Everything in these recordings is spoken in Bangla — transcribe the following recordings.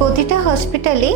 প্রতিটা হসপিটালে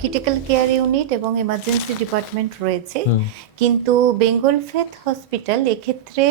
ক্রিটিক্যাল কেয়ার ইউনিট এবং এমার্জেন্সি ডিপার্টমেন্ট রয়েছে, কিন্তু বেঙ্গল ফেথ হসপিটাল এক্ষেত্রে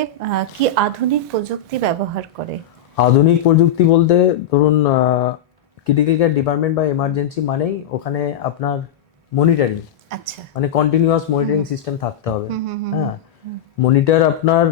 কি আধুনিক প্রযুক্তি ব্যবহার করে? আধুনিক প্রযুক্তি বলতে ধরুন ক্রিটিক্যাল কেয়ার ডিপার্টমেন্ট বা এমার্জেন্সি মানেই ওখানে আপনার মনিটরিং, আচ্ছা। মানে কন্টিনিউয়াস মনিটরিং সিস্টেম থাকতে হবে। হ্যাঁ, মনিটর আপনার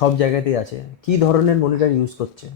সব জায়গাতেই আছে, কি ধরনের মনিটর ইউজ করছে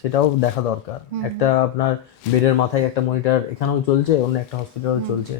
সেটাও দেখা দরকার। একটা আপনার বেডের মাথায় একটা মনিটর এখানেও চলছে, অন্য একটা হসপিটালেও চলছে,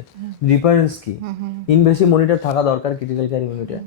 ডিফারেন্স কি? ইনভেসিভ মনিটর থাকা দরকার ক্রিটিক্যাল কেয়ার ইউনিটে।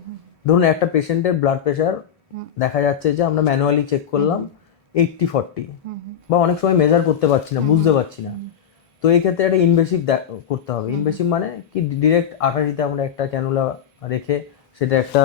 ধরুন একটা পেশেন্টের ব্লাড প্রেশার দেখা যাচ্ছে যে আমরা ম্যানুয়ালি চেক করলাম 80-40, বা অনেক সময় মেজার করতে পারছি না, বুঝতে পারছি না, তো এই ক্ষেত্রে একটা ইনভেসিভ করতে হবে। ইনভেসিভ মানে কি, ডিরেক্ট আঠাশিতে আমরা একটা ক্যানুলা রেখে সেটা একটা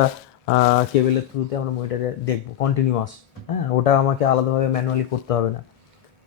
কেবেলের থ্রুতে আমরা মনিটরে দেখবো কন্টিনিউয়াস। হ্যাঁ, ওটা আমাকে আলাদাভাবে ম্যানুয়ালি করতে হবে না,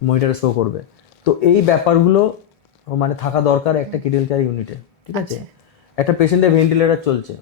মনিটরে শো করবে। তো এই ব্যাপারগুলো মানে থাকা দরকার একটা ক্রিটিক্যাল কেয়ার ইউনিটে। ঠিক আছে, একটা পেশেন্টের ভেন্টিলেটর চলছে,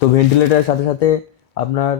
তো ভেন্টিলেটরের সাথে সাথে আপনার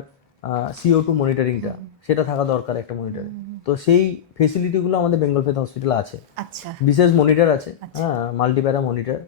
CO2 মনিটরিংটা সেটা থাকা দরকার একটা মনিটরে। তো সেই ফেসিলিটিগুলো আমাদের বেঙ্গল ফেথ হসপিটালে আছে। আচ্ছা। বিশেষ মনিটর আছে, হ্যাঁ, মাল্টিপ্যারা মনিটর,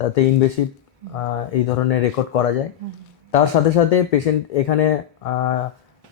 তাতে ইনভেসিভ এই ধরনের রেকর্ড করা যায়। তার সাথে সাথে পেশেন্ট এখানে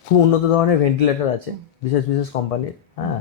খুব উন্নত ধরনের ভেন্টিলেটর আছে বিশেষ বিশেষ কোম্পানির। হ্যাঁ,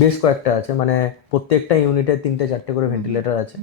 বেশ কয়েকটা আছে, মানে প্রত্যেকটা ইউনিটে 3-4টে করে ভেন্টিলেটর আছে।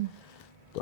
তো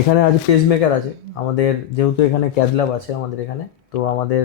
এখানে আছে পেসমেকার আছে আমাদের, যেহেতু এখানে ক্যাথল্যাব আছে আমাদের এখানে, তো আমাদের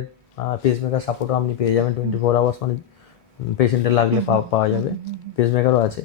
পেসমেকার সাপোর্টও আপনি পেয়ে যাবেন 24 আওয়ার্স, মানে পেশেন্টের লাগলে পাওয়া যাবে। পেসমেকারও আছে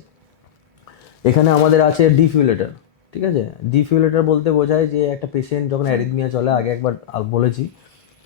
এখানে। আমাদের আছে ডিফিউলেটর। ঠিক আছে, ডিফিউলেটর বলতে বোঝায় যে একটা পেশেন্ট যখন অ্যারিথমিয়া চলে, আগে একবার বলেছি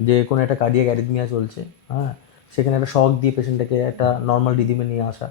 যে কোনো একটা কার্ডিয়াক অ্যারিথমিয়া চলছে, হ্যাঁ, সেখানে একটা শক দিয়ে পেশেন্টটাকে একটা নর্মাল রিদিমে নিয়ে আসা,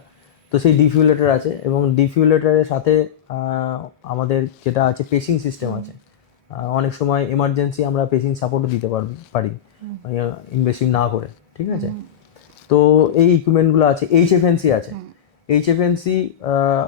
তো সেই ডিফিউলেটর আছে। এবং ডিফিউলেটরের সাথে আমাদের যেটা আছে পেসিং সিস্টেম আছে। অনেক সময় এমার্জেন্সি আমরা পেসিং সাপোর্টও দিতে পারি ইনভেসিভ না করে। ঠিক আছে, তো এই ইকুইপমেন্টগুলো আছে। HFNC আছে। HFNC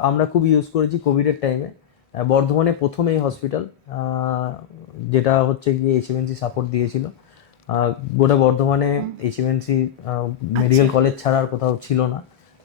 আমরা খুব ইউজ করেছি কোভিডের টাইমে। বর্ধমানে প্রথম এই হসপিটাল যেটা হচ্ছে গিয়ে HFNC সাপোর্ট দিয়েছিল। গোটা বর্ধমানে HFNC মেডিকেল কলেজ ছাড়া আর কোথাও ছিল না,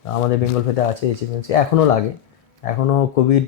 আমাদের বেঙ্গল ফেথে আছে HFNC, এখনও লাগে। এখনও কোভিড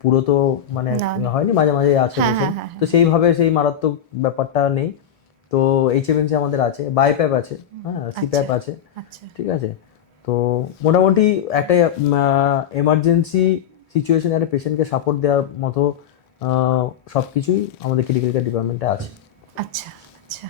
পুরো তো মানে হয়নি, মাঝে মাঝে আছে পেশেন্ট, তো সেইভাবে সেই মারাত্মক ব্যাপারটা নেই। তো HFNC আমাদের আছে, বাইপ্যাপ আছে, হ্যাঁ, সিপ্যাপ আছে। ঠিক আছে, তো মোটামুটি একটা এমার্জেন্সি সিচুয়েশনে একটা পেশেন্টকে সাপোর্ট দেওয়ার মতো সব কিছুই আমাদের ক্রিটিক্যাল কেয়ার ডিপার্টমেন্টে আছে। আচ্ছা আচ্ছা।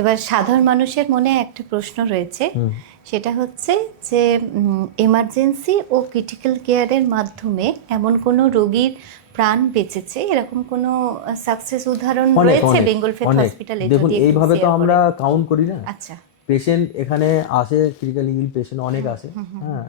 এবার সাধারণ মানুষের মনে একটা প্রশ্ন রয়েছে, সেটা হচ্ছে যে এমার্জেন্সি ও ক্রিটিক্যাল কেয়ারের মাধ্যমে এমন কোনো রোগীর প্রাণ বেঁচেছে, এরকম কোনো সাকসেস উদাহরণ রয়েছে বেঙ্গল ফেথ হসপিটালে? দেখুন, এইভাবে তো আমরা কাউন্ট করি না। আচ্ছা। পেশেন্ট এখানে আসে, ক্রিটিক্যালি ইল পেশেন্ট অনেক আসে। হ্যাঁ,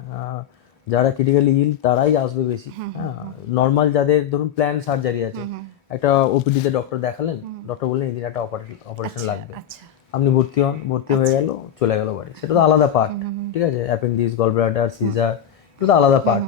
যারা ক্রিটিক্যালি ইল তারাই আসবে বেশি। হ্যাঁ, নর্মাল যাদের ধরুন প্ল্যান সার্জারি আছে, একটা ওপিডিতে ডক্টর দেখালেন, ডক্টর বললেন এই দিন একটা অপারেশন লাগবে, আপনি ভর্তি হয়ে গেল, চলে গেল বাড়ি, সেটা তো আলাদা পার্ট। ঠিক আছে, অ্যাপেন্ডিক্স, গলব্লাডার, সিজার, এটা তো আলাদা পার্ট।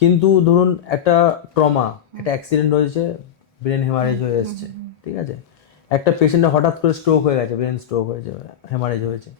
কিন্তু ধরুন একটা ট্রমা, একটা অ্যাক্সিডেন্ট হয়েছে, ব্রেন হেমারেজ হয়ে এসছে, ঠিক আছে, একটা পেশেন্টের হঠাৎ করে স্ট্রোক হয়ে গেছে, ব্রেন স্ট্রোক হয়েছে, হেমারেজ হয়েছে,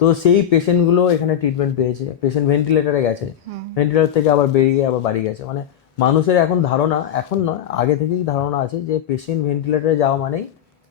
তো সেই পেশেন্টগুলো এখানে ট্রিটমেন্ট পেয়েছে। পেশেন্ট ভেন্টিলেটারে গেছে, ভেন্টিলেটর থেকে আবার বেরিয়ে আবার বাড়ি গেছে। মানে মানুষের এখন ধারণা, এখন নয় আগে থেকেই ধারণা আছে যে পেশেন্ট ভেন্টিলেটারে যাওয়া মানেই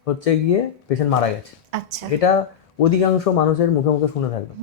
হচ্ছে গিয়ে পেশেন্ট মারা গেছে। আচ্ছা। এটা অধিকাংশ মানুষের মুখে মুখে শুনে থাকবে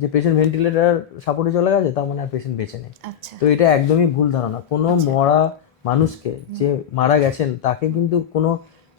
যে পেশেন্ট ভেন্টিলেটার সাপোর্টে চলে গেছে, তার মানে আর পেশেন্ট বেঁচে নেই। তো এটা একদমই ভুল ধারণা। কোনো মরা মানুষকে, যে মারা গেছেন, তাকে কিন্তু কোনো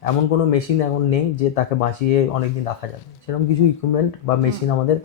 এমন কোনো মেশিন এখন নেই যে তাকে বাঁচিয়ে অনেকদিন রাখা যাবে, সেরকম কিছু ইকুইপমেন্ট বা মেশিন আমাদের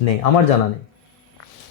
নেই, আমার জানা নেই।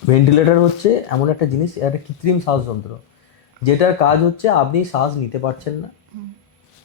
ভেন্টিলেটর হচ্ছে এমন একটা জিনিস, একটা কৃত্রিম শ্বাসযন্ত্র, যেটার কাজ হচ্ছে আপনি শ্বাস নিতে পারছেন না,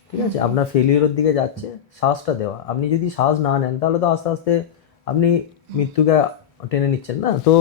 ঠিক আছে, আপনার ফেলিওরের দিকে যাচ্ছে, শ্বাসটা দেওয়া। আপনি যদি শ্বাস না নেন তাহলে তো আস্তে আস্তে আপনি মৃত্যুকে টেনে নিচ্ছেন না। তো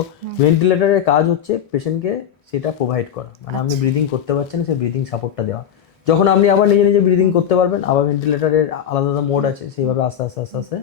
ভেন্টিলেটরের কাজ হচ্ছে পেশেন্টকে সেটা প্রোভাইড করা, মানে আপনি ব্রিদিং করতে পারছেন, সেই ব্রিদিং সাপোর্টটা দেওয়া। যখন আপনি আবার নিজে নিজে ব্রিদিং করতে পারবেন, আবার ভেন্টিলেটরের আলাদা আলাদা মোড আছে, সেইভাবে আস্তে আস্তে আস্তে আস্তে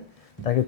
তাকে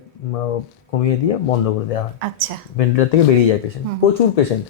কমিয়ে দিয়ে বন্ধ করে দেওয়া হয়। আচ্ছা। ভেন্টিলেটর থেকে বেরিয়ে যায় পেশেন্ট, প্রচুর পেশেন্ট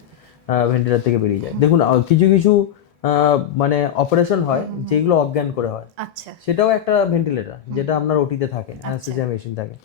ভেন্টিলেটর থেকে বেরিয়ে যায়। দেখুন, কিছু কিছু মানে অপারেশন হয় যেগুলো অজ্ঞান করে হয়, সেটাও একটা ভেন্টিলেটর, যেটা আপনার ওটিতে থাকে, অ্যানেস্থেসিয়া মেশিন থাকে,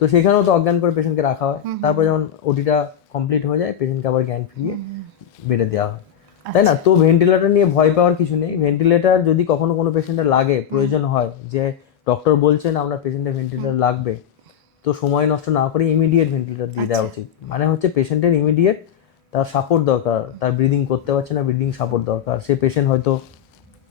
তো সেখানেও তো অজ্ঞান করে পেশেন্টকে রাখা হয়। তারপর যখন ওটিটা কমপ্লিট হয়ে যায়, পেশেন্টকে আবার জ্ঞান ফিরিয়ে বেডে দেওয়া হয়। তাই না? তো ভেন্টিলেটর নিয়ে ভয় পাওয়ার কিছু নেই। ভেন্টিলেটর যদি কখনো কোনো পেশেন্টের লাগে, প্রয়োজন হয় যে ডক্টর বলছেন আপনার পেশেন্টের ভেন্টিলেটর লাগবে, তো সময় নষ্ট না করে ইমিডিয়েট ভেন্টিলেটর দিয়ে দেওয়া উচিত। মানে হচ্ছে পেশেন্টের ইমিডিয়েট তার সাপোর্ট দরকার, তার ব্রিদিং করতে পারছে না, ব্রিদিং সাপোর্ট দরকার, সে পেশেন্ট হয়তো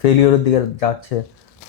ফেলিওরের দিকে যাচ্ছে,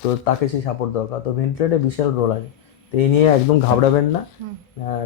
তো তাকে সেই সাপোর্ট দরকার। তো ভেন্টিলেটরে বিশাল রোল আছে। তো এই নিয়ে একদম ঘাবড়াবেন না,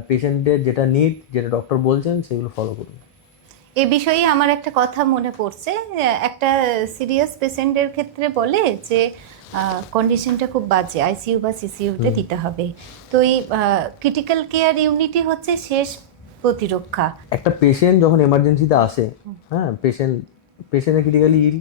পেশেন্টের যেটা নিড, যেটা ডক্টর বলছেন সেগুলো ফলো করুন। এ বিষয়ে আমার একটা কথা মনে পড়ছে, একটা সিরিয়াস পেশেন্টের ক্ষেত্রে বলে যে কন্ডিশনটা খুব বাজে, আইসিইউ বা সিসিইউতে দিতে হবে। তো এই ক্রিটিক্যাল কেয়ার ইউনিটই হচ্ছে শেষ প্রতিরক্ষা। একটা পেশেন্ট যখন এমার্জেন্সিতে আসে, হ্যাঁ, পেশেন্টের ক্রিটিক্যালি ইল,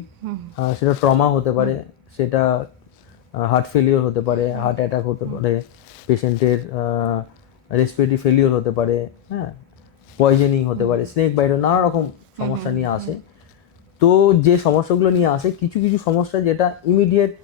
সেটা ট্রমা হতে পারে, সেটা হার্ট ফেলিওর হতে পারে, হার্ট অ্যাটাক হতে পারে, পেশেন্টের রেসপিরেটরি ফেলিওর হতে পারে, হ্যাঁ, পয়জনিং হতে পারে, স্নেক বাইট, নানা রকম সমস্যা নিয়ে আসে। তো যে সমস্যাগুলো নিয়ে আসে, কিছু কিছু সমস্যা যেটা ইমিডিয়েট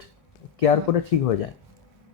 কেয়ার করে ঠিক হয়ে যায়।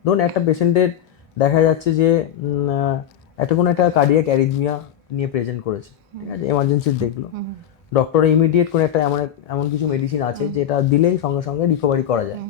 ধরুন একটা পেশেন্টের দেখা যাচ্ছে যে কোনো একটা কার্ডিয়াক অ্যারিথমিয়া নিয়ে প্রেজেন্ট করেছে, ঠিক আছে, এমার্জেন্সি দেখলো, ডক্টর ইমিডিয়েট কোনো একটা এমন কিছু মেডিসিন আছে যেটা দিলেই সঙ্গে সঙ্গে রিকভারি করা যায়,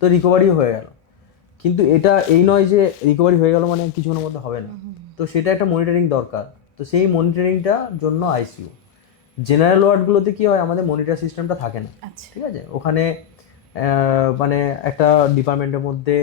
তো রিকভারিও হয়ে গেল। কিন্তু এটা এই নয় যে রিকভারি হয়ে গেল মানে কিছুক্ষণের মধ্যে হবে না, তো সেটা একটা মনিটরিং দরকার। তো সেই মনিটরিংটার জন্য আইসিইউ। জেনারেল ওয়ার্ডগুলোতে কি হয়, আমাদের মনিটর সিস্টেমটা থাকে না, ঠিক আছে। ওখানে মানে একটা ডিপার্টমেন্টের মধ্যে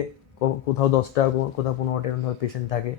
কোথাও 10টা, কোথাও 15টা এরকম পেশেন্ট থাকে,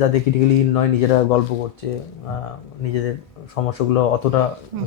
যাদের ক্রিটিক্যালি নয়, নিজেরা গল্প করছে, নিজেদের সমস্যাগুলো অতটা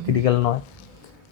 ক্রিটিক্যাল নয়।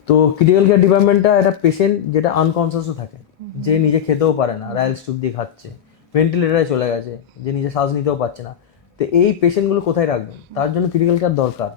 তো ক্রিটিক্যাল কেয়ার ডিপার্টমেন্টটা একটা পেশেন্ট যেটা আনকনসিয়াসও থাকে, যে নিজে খেতেও পারে না, রায়াল স্টুপ দিয়ে খাচ্ছে, ভেন্টিলেটারে চলে গেছে, যে নিজে শ্বাস নিতেও পারছে না, তো এই পেশেন্টগুলো কোথায় রাখবেন? তার জন্য ক্রিটিক্যাল কেয়ার দরকার।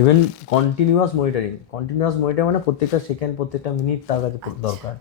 ইভেন কন্টিনিউয়াস মনিটরিং মানে প্রত্যেকটা সেকেন্ড, প্রত্যেকটা মিনিট তার কাছে দরকার।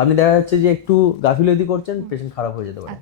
আপনি দেখা যাচ্ছে যে একটু গাফিলতি করছেন, পেশেন্ট খারাপ হয়ে যেতে পারে।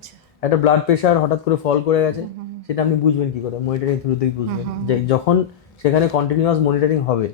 একটা ব্লাড প্রেশার হঠাৎ করে ফল করে গেছে, সেটা আপনি বুঝবেন কি করে? মনিটরিং থ্রুতেই বুঝবেন। যে যখন সেখানে কন্টিনিউয়াস মনিটরিং হবে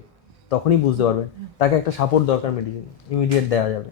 তখনই বুঝতে পারবেন তাকে একটা সাপোর্ট দরকার, মেডিসিন ইমিডিয়েট দেওয়া যাবে।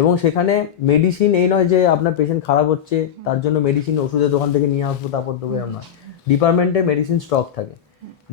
এবং সেখানে মেডিসিন এই নয় যে আপনার পেশেন্ট খারাপ হচ্ছে তার জন্য মেডিসিন ওষুধের দোকান থেকে নিয়ে আসবো তারপর দেবো, এরকম নয়। ডিপার্টমেন্টে মেডিসিন স্টক থাকে,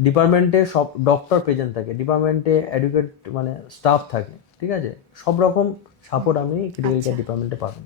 ডিপার্টমেন্টে সব ডক্টর প্রেজেন্ট থাকে, ডিপার্টমেন্টে এডুকেট মানে স্টাফ থাকে, ঠিক আছে, সব রকম সাপোর্ট আপনি ক্রিটিক্যাল কেয়ার ডিপার্টমেন্টে পাবেন।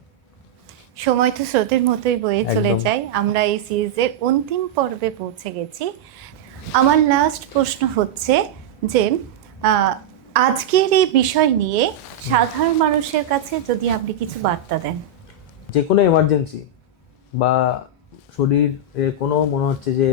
সময় তো স্রোতের মতোই বয়ে চলে যায়, আমরা এই সিরিজের অন্তিম পর্বে পৌঁছে গেছি। আমার লাস্ট প্রশ্ন হচ্ছে যে আজকের এই বিষয় নিয়ে সাধারণ মানুষের কাছে যদি আপনি কিছু বার্তা দেন। যে কোনো এমার্জেন্সি বা শরীরে কোনো মনে হচ্ছে যে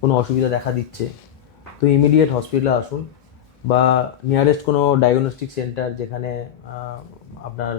কোনো অসুবিধা দেখা দিচ্ছে, তো ইমিডিয়েট হসপিটালে আসুন, বা নিয়ারেস্ট কোনো ডায়াগনস্টিক সেন্টার যেখানে আপনার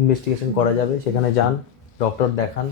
ইনভেস্টিগেশন করা যাবে সেখানে যান, ডক্টর দেখান,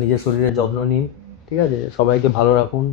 নিজের শরীরের যত্ন নিন, ঠিক আছে, সবাইকে ভালো রাখুন,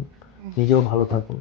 নিজেও ভালো থাকুন।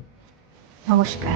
নমস্কার।